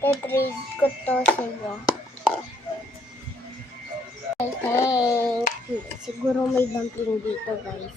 Ite-trade ko to sa'yo. Hey, siguro may dumpling dito, guys.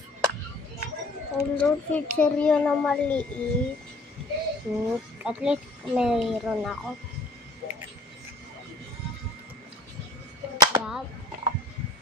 Hello, chicheryo na maliit. At least mayroon ako. Yup.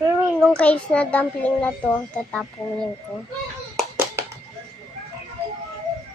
Pero nung guys na dumpling na to, tatapungin ko.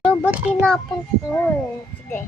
So, ba't tinapon to? Sige.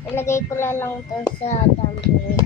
Ilagay ko lang to sa dumpling.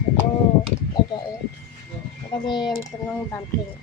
Lagayin ko ng dumpling.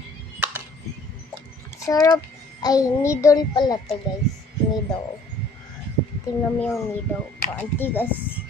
Sarap. Ay, needle pala to, guys. Needle. Tingnan mo yung needle ko. Ang tigas.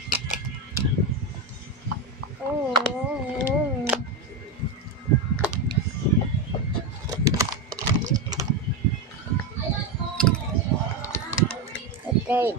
Okay.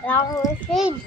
Wala akong shade.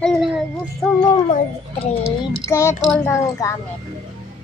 Hala, gusto mo mag-trade kahit walang gamit.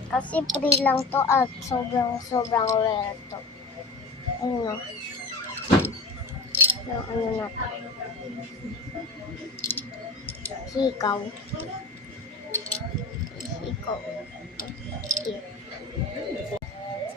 Kasi free lang to at sobrang rare to. Ayun o. Ano na to? Hikaw.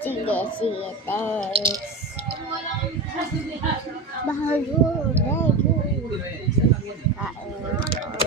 Sige, thanks. Bago. Kain na ako.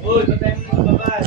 Uy, patay mo mga babay.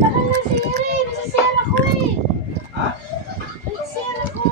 Baka na si Iri, nasasiyar ako eh. Ha? Nasasiyar ako.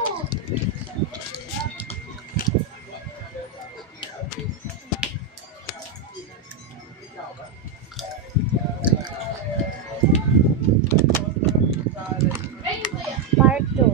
Part 2.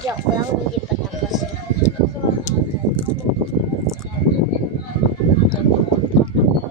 Joke lang, hindi pa tapos na.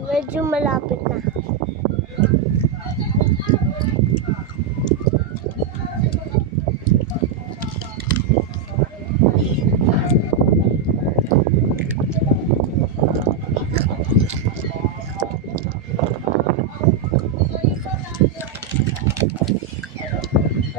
Medyo malapit na.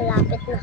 Malapit na.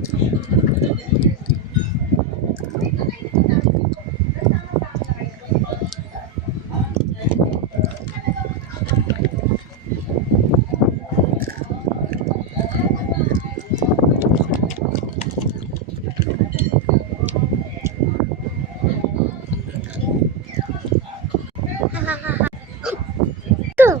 Ito.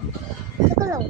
Teka lang.